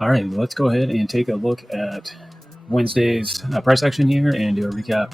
All right, let's go ahead and take a look at Wednesday's price action here and do a recap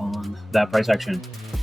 on that price action.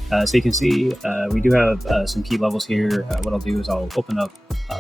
So you can see we do have some key levels here. What I'll do is I'll open up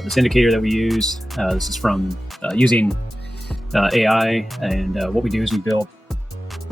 this indicator that we use. This is from using AI, and what we do is we build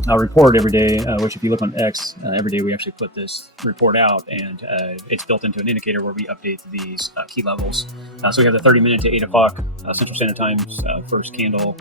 a report every day, which if you look on X, every day we actually put this report out, and it's built into an indicator where we update these key levels. So we have the 30-minute to 8 o'clock Central Standard Time's first candle.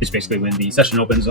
It's basically when the session opens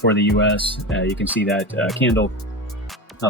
for the US. You can see that candle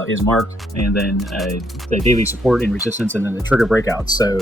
is marked, and then the daily support and resistance, and then the trigger breakouts. So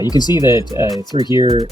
you can see that through here,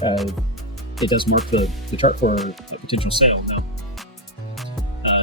it does mark the chart for a potential sale. Now,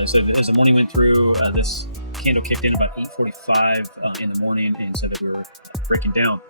so as the morning went through, this candle kicked in about 8:45 in the morning, and said that we were breaking down.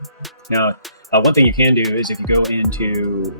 Now, one thing you can do is if you go into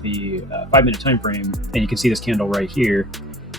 the 5-minute time frame, and you can see this candle right here,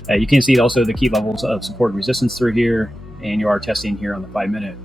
you can see also the key levels of support and resistance through here, and you are testing here on the 5-minute.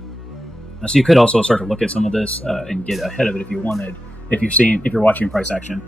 So you could also start to look at some of this and get ahead of it if you wanted, if you're watching price action.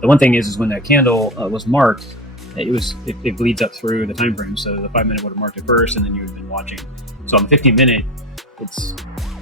The one thing is when that candle was marked, it bleeds up through the time frame. So the 5-minute would have marked it first, and then you would have been watching. So on the 15-minute,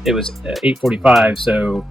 it was 8:45. So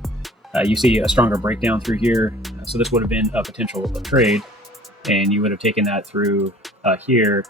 you see a stronger breakdown through here. So this would have been a potential trade, and you would have taken that through here,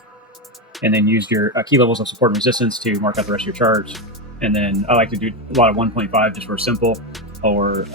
and then used your key levels of support and resistance to mark out the rest of your charts. And then I like to do a lot of 1.5 just for simple, or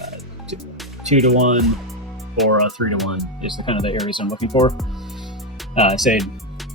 2 to 1, or 3 to 1 is the kind of the areas I'm looking for. Say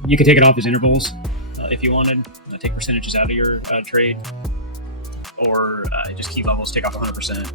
you could take it off as intervals if you wanted, take percentages out of your trade, or just key levels, take off 100%.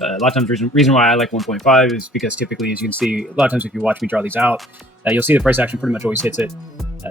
A lot of times, reason why I like 1.5 is because typically, as you can see, a lot of times if you watch me draw these out, you'll see the price action pretty much always hits it.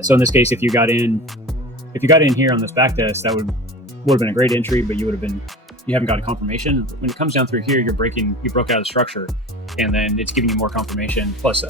So in this case, if you got in here on this backtest, that would have been a great entry, but you haven't got a confirmation. When it comes down through here, you broke out of the structure, and then it's giving you more confirmation. Plus,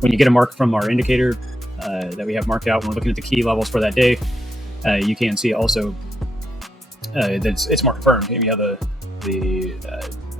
when you get a mark from our indicator that we have marked out, when we're looking at the key levels for that day, you can see also that it's more confirmed. You have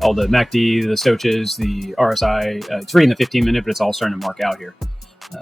all the MACD, the Stoches, the RSI. It's reading the 15-minute, but it's all starting to mark out here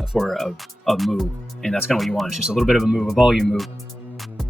for a move, and that's kind of what you want. It's just a little bit of a move, a volume move.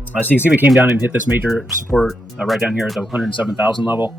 So you can see we came down and hit this major support right down here at the 107,000 level.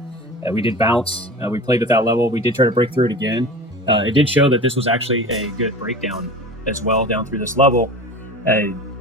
We did bounce. We played at that level. We did try to break through it again. It did show that this was actually a good breakdown as well down through this level.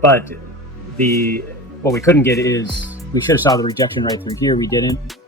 But what we couldn't get is we should have saw the rejection right through here. We didn't.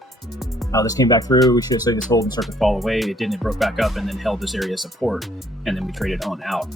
This came back through. We should have seen this hold and start to fall away. It didn't. It broke back up and then held this area of support, and then we traded on out.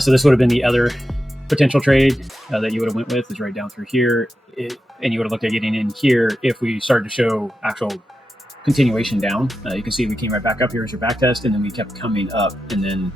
So this would have been the other potential trade that you would have went with, is right down through here, and you would have looked at getting in here if we started to show actual continuation down. You can see we came right back up here as your backtest, and then we kept coming up, and then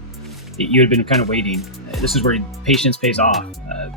you had been kind of waiting. This is where patience pays off,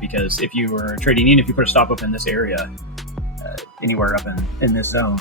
because if you were trading in, if you put a stop up in this area, anywhere up in this zone,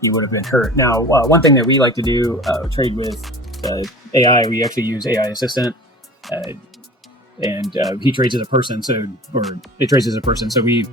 you would have been hurt. Now, one thing that we like to do, trade with AI, we actually use AI Assistant, and he trades as a person, or it trades as a person. So we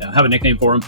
have a nickname for him,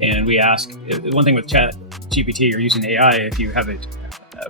and we ask, one thing with Chat GPT or using AI, if you have it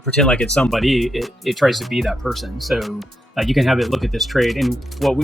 pretend like it's somebody, it tries to be that person. So you can have it look at this trade, and what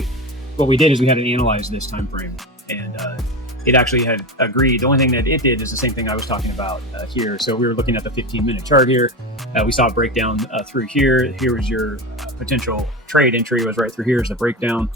we did is we had it analyze this time frame, and it actually had agreed. The only thing that it did is the same thing I was talking about here. So we were looking at the 15-minute chart here. We saw a breakdown through here. Here was your potential trade entry, was right through here is the breakdown.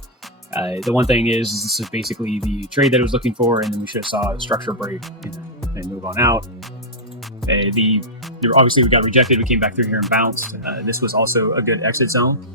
The one thing is this is basically the trade that it was looking for, and then we should have saw a structure break and move on out. Obviously we got rejected. We came back through here and bounced. This was also a good exit zone.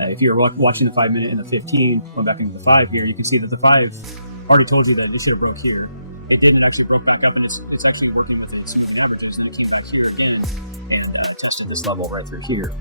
If you're watching the 5-minute and the 15, going back into the 5 here, you can see that the 5 already told you that this should have broke here. It didn't. It actually broke back up, and it's actually working with the smooth averages. Then it came back here again and tested this level right through here.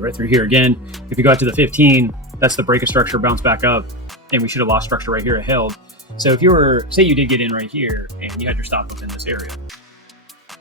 Right through here again. If you go out to the 15, that's the break of structure, bounce back up, and we should have lost structure right here at held. So if you were, say you did get in right here and you had your stop up in this area,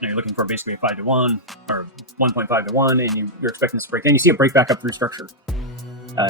now you're looking for basically a 5 to 1 or 1.5 to 1, and you're expecting this to break in, you see it break back up through structure.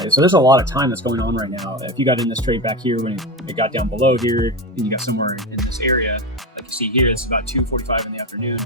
So there's a lot of time that's going on right now. If you got in this trade back here when it got down below here, and you got somewhere in this area, like you see here, it's about 2:45 in the afternoon.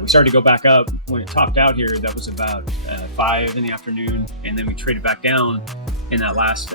We started to go back up when it topped out here. That was about 5 in the afternoon, and then we traded back down in that last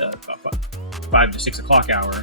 5 to 6 o'clock hour.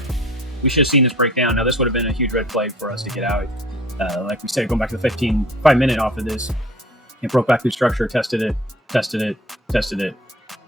We should have seen this break down. Now, this would have been a huge red flag for us to get out. Like we said, going back to the 5-minute off of this, it broke back through structure, tested it,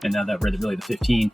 and now that we're really the 15.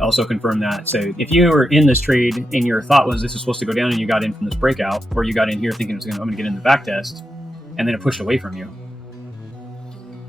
Also confirmed that. So if you were in this trade and your thought was this is supposed to go down and you got in from this breakout, or you got in here thinking I'm going to get in the back test, and then it pushed away from you.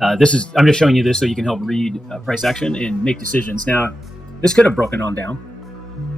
I'm just showing you this so you can help read price action and make decisions. Now, this could have broken on down,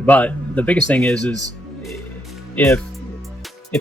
but the biggest thing is if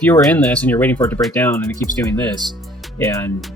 you were in this and you're waiting for it to break down and it keeps doing this and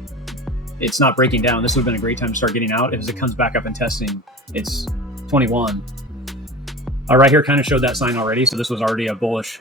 it's not breaking down, this would have been a great time to start getting out. As it comes back up and testing, it's 21. Right here kind of showed that sign already. So this was already a bullish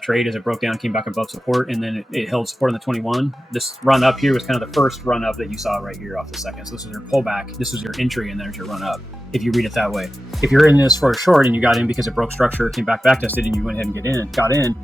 trade as it broke down, came back above support, and then it held support on the 21. This run up here was kind of the first run up that you saw right here off the second. So this was your pullback, this was your entry, and there's your run up, if you read it that way. If you're in this for a short and you got in because it broke structure, came back tested, and you went ahead and got in,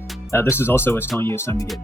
this is also what's telling you it's time to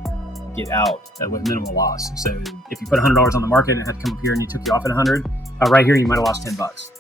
get out with minimal loss. So if you put $100 on the market and it had to come up here and you took you off at 100, right here you might have lost $10.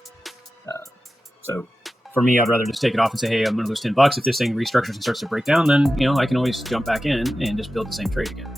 So for me, I'd rather just take it off and say, hey, I'm going to lose $10. If this thing restructures and starts to break down, then I can always jump back in and just build the same trade again.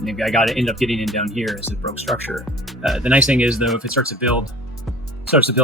Maybe I got to end up getting in down here as it broke structure. The nice thing is, though, if it starts to build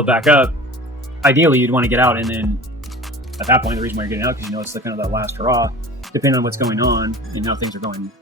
back up, ideally you'd want to get out, and then at that point, the reason why you're getting out, because it's the kind of that last hurrah. Depending on what's going on and how things are going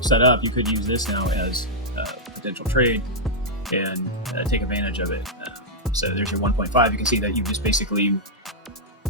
set up, you could use this now as a potential trade and take advantage of it. So there's your 1.5. You can see that you just basically,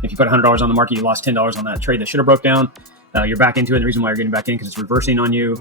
if you put $100 on the market, you lost $10 on that trade that should have broke down. You're back into it. And the reason why you're getting back in because it's reversing on you.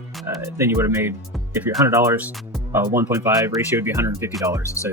Then you would have made, if you're $100, 1.5 ratio would be $150. So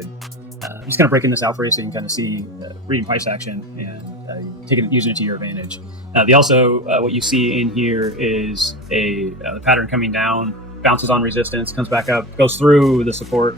I'm just kind of breaking this out for you so you can kind of see reading price action and using it to your advantage. What you see in here is the pattern coming down, bounces on resistance, comes back up, goes through the support,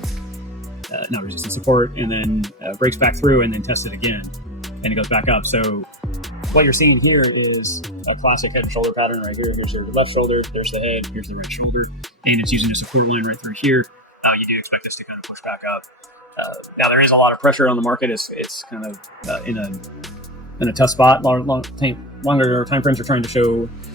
not resistance, support, and then breaks back through and then tests it again, and it goes back up. So what you're seeing here is a classic head and shoulder pattern right here. Here's the left shoulder, there's the head, here's the right shoulder, and it's using a support line right through here. You do expect this to kind of push back up. Now there is a lot of pressure on the market. It's kind of in a tough spot. Longer time frames are trying to show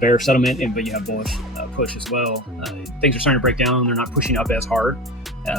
bearish settlement, but you have bullish push as well. Things are starting to break down. They're not pushing up as hard.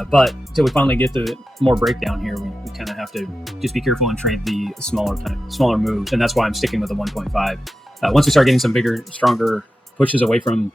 But until we finally get the more breakdown here, we kind of have to just be careful and trade the smaller moves. And that's why I'm sticking with the 1.5. Once we start getting some bigger, stronger pushes away from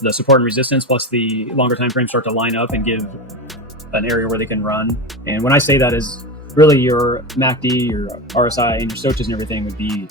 the support and resistance, plus the longer time frames start to line up and give an area where they can run. And when I say that is really your MACD, your RSI, and your stochastics and everything would be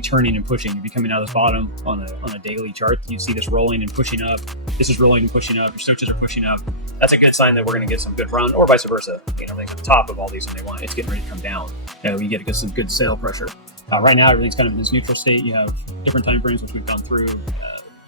turning and pushing. You'd be coming out of this bottom on a daily chart. You see this rolling and pushing up. This is rolling and pushing up. Your stochastics are pushing up. That's a good sign that we're going to get some good run, or vice versa. Everything's on top of all these when it's getting ready to come down. We get some good sale pressure. Right now, everything's kind of in this neutral state. You have different time frames, which we've gone through.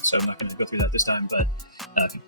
So I'm not going to go through that this time, but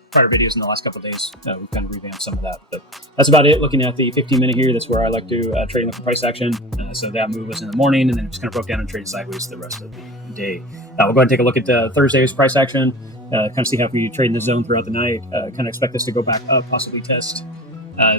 prior videos in the last couple of days, we've kind of revamped some of that. But that's about it. Looking at the 15-minute here, that's where I like to trade and look for price action. So that move was in the morning, and then it just kind of broke down and traded sideways the rest of the day. We'll go ahead and take a look at Thursday's price action, kind of see how we trade in the zone throughout the night. Kind of expect this to go back up, possibly test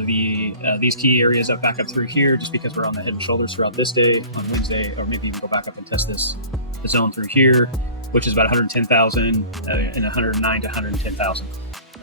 these key areas back up through here, just because we're on the head and shoulders throughout this day on Wednesday, or maybe even go back up and test the zone through here, which is about 110,000 and 109 to 110,000.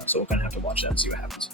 So we'll kind of have to watch that and see what happens.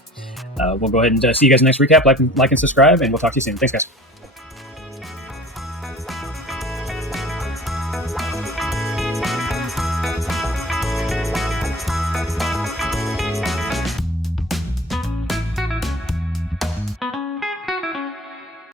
We'll go ahead and see you guys in the next recap. Like and subscribe, and we'll talk to you soon. Thanks, guys.